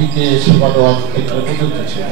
যাত্রীকে সেবা দেওয়ার ক্ষেত্রে প্রযোজ্য ছিল।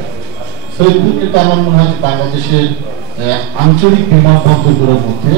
সৈয়দপুর কিন্তু আমার মনে হয় বাংলাদেশের আঞ্চলিক বিমানবন্দরগুলোর মধ্যে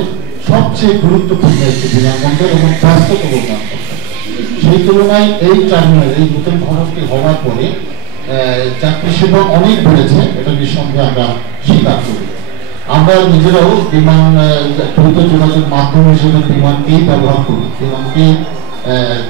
সবচেয়ে গুরুত্বপূর্ণ একটি বিমানবন্দর এবং ব্যস্ততম বিমানবন্দর। সেই তুলনায় এই টার্মিনাল, এই নতুন ভবনটি হওয়ার পরে যাত্রী সেবা অনেক বেড়েছে, এটা নিঃসন্দেহে আমরা স্বীকার করি। আমরা নিজেরাও বিমান দ্রুত যোগাযোগ মাধ্যম হিসেবে বিমানকেই ব্যবহার করি, বিমানকে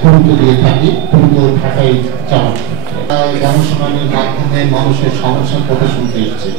গুরুত্ব দিয়ে থাকি দ্রুত ঢাকায় যাওয়ার ক্ষেত্রে। গণশুনানির মাধ্যমে মানুষের সমস্যার কথা শুনতে এসেছে,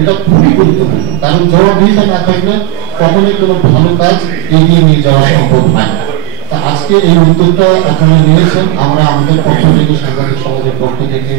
এটা খুবই গুরুত্বপূর্ণ, কারণ জবাবদিহিতা না থাকলে কখনোই কোনো ভালো কাজ এগিয়ে নিয়ে যাওয়া সম্ভব হয় না। তা আজকে এই উদ্যোগটা আপনারা নিয়েছেন, আমরা আমাদের পক্ষ থেকে, সাংবাদিক সমাজের পক্ষ থেকে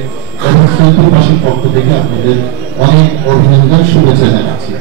এবং সৈয়দপুরবাসীর পক্ষ থেকে আপনাদের অনেক অভিনন্দন, শুভেচ্ছা জানাচ্ছি।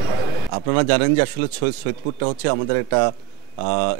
আপনারা জানেন যে আসলে সৈয়দপুরটা হচ্ছে আমাদের একটা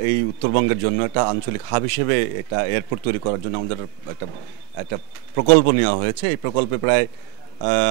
এই উত্তরবঙ্গের জন্য একটা আঞ্চলিক হাব হিসেবে এটা এয়ারপোর্ট তৈরি করার জন্য আমাদের একটা প্রকল্প নেওয়া হয়েছে। এই প্রকল্পে প্রায়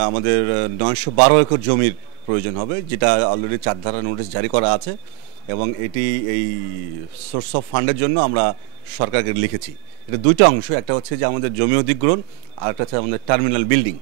আমাদের 912 একর জমির প্রয়োজন হবে, যেটা অলরেডি 4 ধারা নোটিশ জারি করা আছে, এবং এটি এই সোর্স অফ ফান্ডের জন্য আমরা সরকারকে লিখেছি। এটা দুইটা অংশ, একটা হচ্ছে যে আমাদের জমি অধিগ্রহণ, আর একটা হচ্ছে আমাদের টার্মিনাল বিল্ডিং।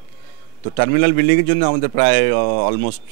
তো টার্মিনাল বিল্ডিংয়ের জন্য আমাদের প্রায় অলমোস্ট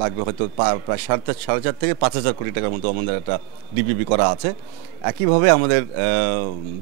লাগবে হয়তো প্রায় 4.5 থেকে 5,000 কোটি টাকার মতো আমাদের একটা ডিপিপি করা আছে। একইভাবে আমাদের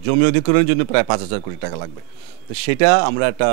জমি অধিগ্রহণের জন্য প্রায় 5,000 কোটি টাকা লাগবে। তো সেটা আমরা একটা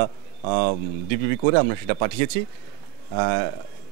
ডিপিপি করে আমরা সেটা পাঠিয়েছি।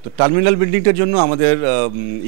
তো টার্মিনাল বিল্ডিংটার জন্য আমাদের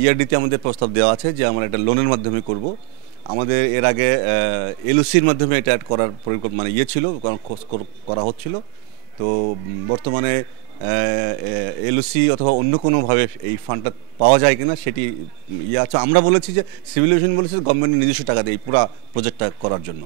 ইআরডিতে আমাদের প্রস্তাব দেওয়া আছে যে আমরা একটা লোনের মাধ্যমে করব। আমাদের এর আগে এলওসির মাধ্যমে এটা অ্যাড করার পরিকল্পনা ছিল, খোঁজ করা হচ্ছিল। তো বর্তমানে এলওসি অথবা অন্য কোনোভাবে এই ফান্ডটা পাওয়া যায় কিনা সেটি আছে। আমরা বলেছি যে সিভিল এভিয়েশন বলেছে গভর্নমেন্টের নিজস্ব টাকা দেয় এই পুরো প্রজেক্টটা করার জন্য।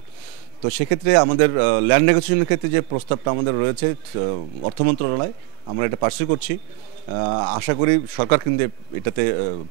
তো সেক্ষেত্রে আমাদের ল্যান্ড নেগোসিয়েশনের ক্ষেত্রে যে প্রস্তাবটা আমাদের রয়েছে অর্থ মন্ত্রণালয়, আমরা এটা পার্সু করছি। আশা করি সরকার কিন্তু এটাতে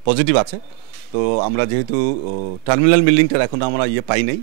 পজিটিভ আছে। তো আমরা যেহেতু টার্মিনাল বিল্ডিংটার এখন আমরা পাই নাই,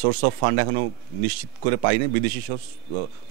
সোর্স অফ ফান্ড এখনও নিশ্চিত করে পাই নাই, বিদেশি সোর্স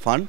ফান্ড।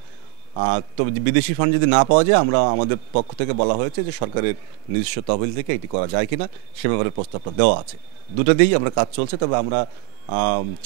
তো বিদেশি ফান্ড যদি না পাওয়া যায়, আমরা আমাদের পক্ষ থেকে বলা হয়েছে যে সরকারের নিজস্ব তহবিল থেকে এটি করা যায় কিনা সে ব্যাপারে প্রস্তাবটা দেওয়া আছে। দুটো দিয়েই আমরা কাজ চলছে। তবে আমরা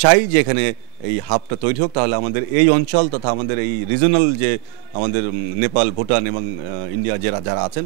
চাই যে এখানে এই হাবটা তৈরি হোক, তাহলে আমাদের এই অঞ্চল তথা আমাদের এই রিজনাল যে আমাদের নেপাল, ভুটান এবং ইন্ডিয়া যারা আছেন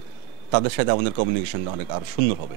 তাদের সাথে আমাদের কমিউনিকেশনটা অনেক আরও সুন্দর হবে।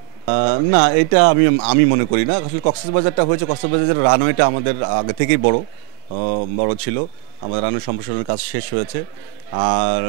না, এটা আমি মনে করি না। আসলে কক্সবাজারটা হয়েছে, কক্সবাজারের রানওয়েটা আমাদের আগে থেকেই বড় ছিল, আমাদের রানওয়ে সম্প্রসারণের কাজ শেষ হয়েছে। আর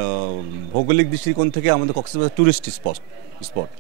ভৌগোলিক দৃষ্টিকোণ থেকে আমাদের কক্সবাজার ট্যুরিস্ট স্পট,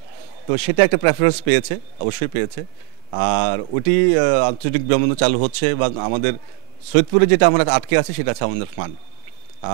তো সেটা একটা প্রেফারেন্স পেয়েছে, অবশ্যই পেয়েছে। আর ওটি আন্তর্জাতিক বিমানবন্দর চালু হচ্ছে, এবং আমাদের সৈয়দপুরে যেটা আমরা আটকে আছে সেটা আছে আমাদের ফান্ড।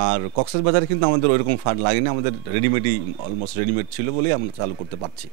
আর কক্সবাজারে কিন্তু আমাদের ওইরকম ফান্ড লাগেনি, আমাদের অলমোস্ট রেডিমেড ছিল বলেই আমরা চালু করতে পারছি।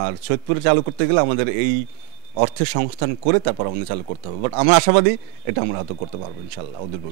আর সৈয়দপুরে চালু করতে গেলে আমাদের এই অর্থের সংস্থান করে তারপর আমাদের চালু করতে হবে। বাট আমরা আশাবাদী এটা আমরা হয়তো করতে পারবো ইনশাল্লাহ অদূর।